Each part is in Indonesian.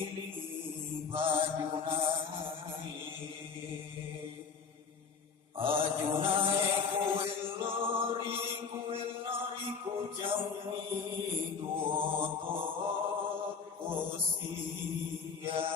giling Pajunai kuil lori ku jami doto kosia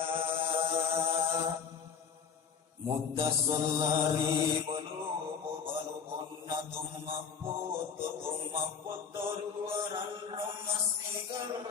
Mutasallari balu onna tumma luaran ramasigami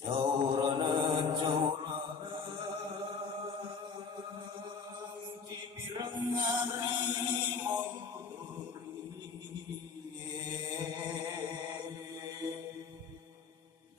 Jaurana cibirang harimau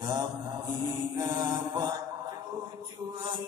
Dapina pacucuan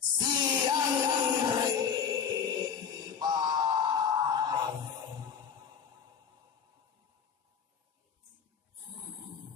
Sianre Bale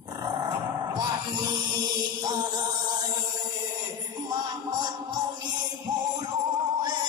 Reppa'ni tanae Mabbettuni bulue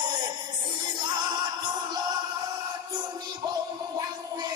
Silacu-lacu bombangngge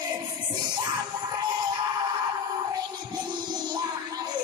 Sianre-anreni billae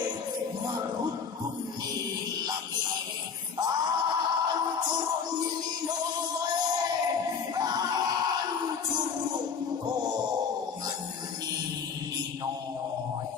Maruttungni langie Ancuru'ni Linoe Ancuru'tongengni Linoe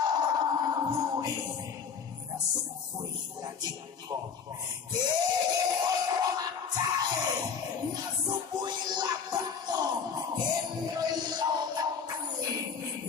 lempue Nasubbui lajekko Kegi monro maccae Nasubbui lapetno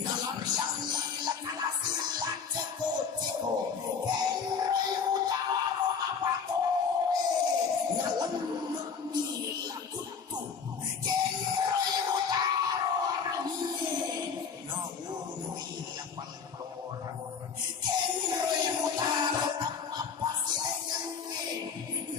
Nalemme'i laceko-ceko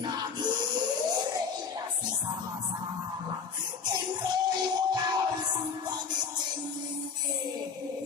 Nalemme'i lasisala-sala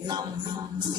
Nasubbui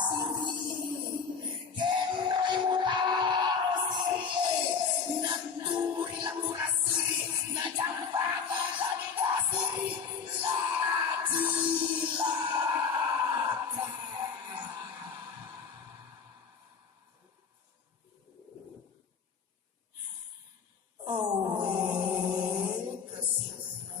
Kesi'na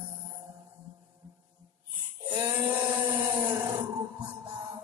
Rupa Tau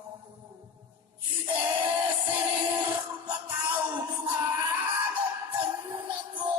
Rupa Tau ada tenaga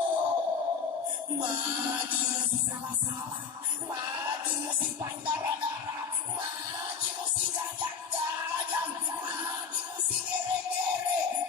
maju sisala-sala maju sipaddara-dara maju gajang-gajang maju siri'e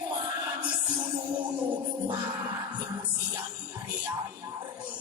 maju unu maju Sianre-anreni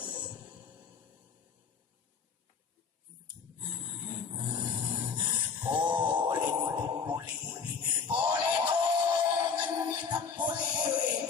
boleh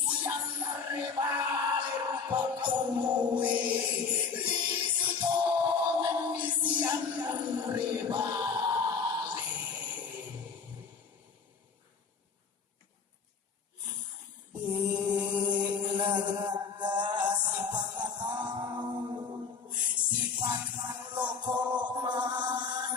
Sianre bale Rupa Tau Sianre bale Naga sipaddara-dara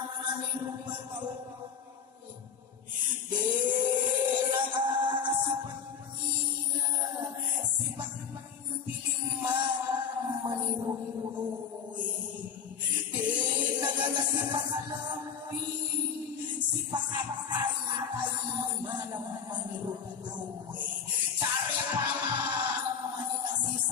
Nalemme'i Rupa Tau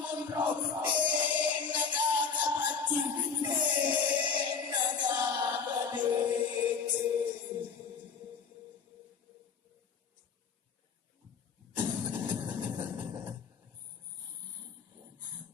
monro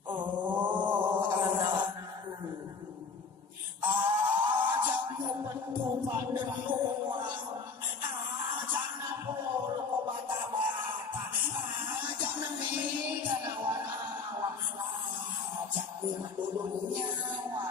Oh anakku, ajakmu panua jana polo ko bata-bata jana mi ganawa-nawa jangan dulu nyawa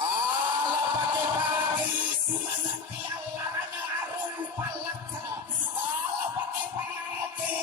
ala pagi-pagi semana tialaranya arung palaka ala pagi-pagi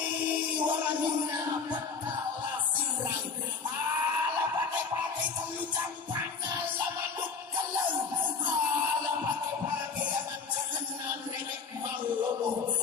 walangina betala sirang ala pagi-pagi kelucang panah lamaduk kelau ala pagi-pagi aman jangan nenek malu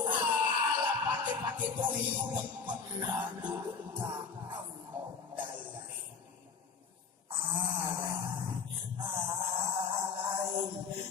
ala pagi-pagi tuli pernah duduk tak dalai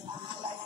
alay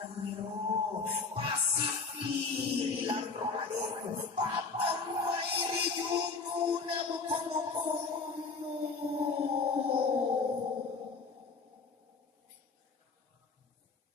maniro pasipiri lang roalero patang may rijugo na mukumukumumu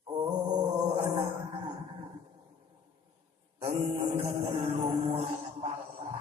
oh anak engkau belum wala pala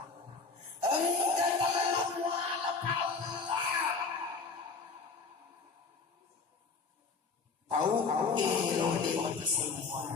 engkau belum wala pala tahu elo di semua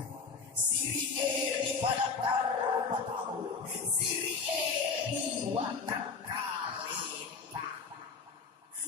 siri'e di padakar Rupa Tau siri'e di watak kalita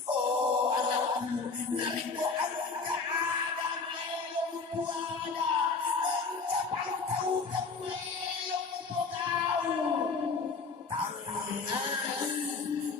oh anakku nariko angka ada melong puada angka pangkau kemelong pogau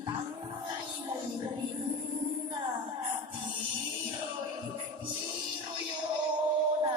tangai mengerina Iroyona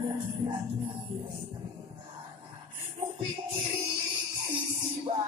mukira-kira mupikiri kisiba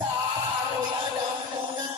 taruh ada muna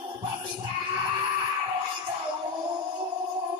mupapitaruh jauh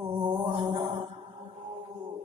oh anakku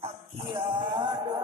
aki ada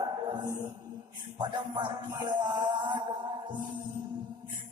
pada makiadati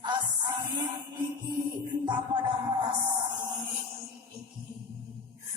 asik iki tak pada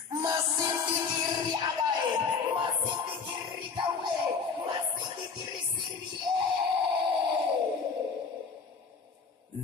masih dikiri adai masih dikiri kaue masih dikiri siri'e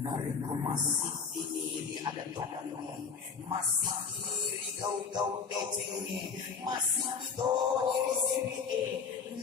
nariko masih dikiri ada tanae masih dikiri gau-gau decengnya masih dikiri siri'e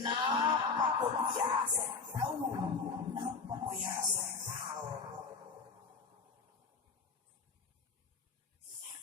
napa kau biasa tahu napa kau biasa tahu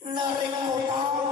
nariko tahu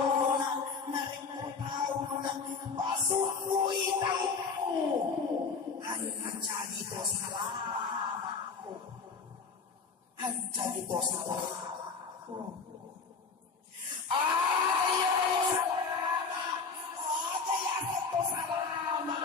pasukui tahu hanya jadi tosalamaku hanya jadi tosalamaku ada yang tosalama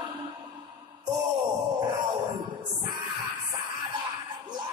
oh tahu sisala la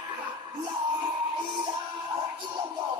ilaha illallah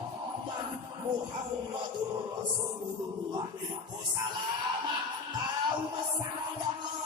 Muhammadur Rasulullah tosalama tahu masalah la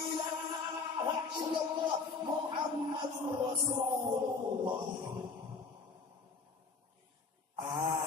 ilaha illallah Muhammadur Rasulullah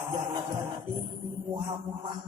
jangan nanti Muhammad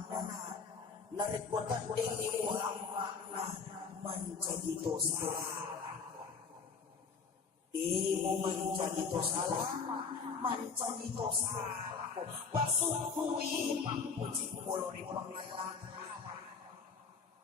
nariko tanding Muhammad menjadi dosa mau menjadi dosa menjadi dosa pasukui papuji kolori pangailan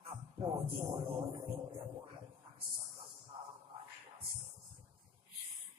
apa kolori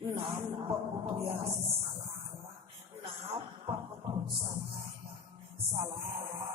nampak putus salah nampak putus salah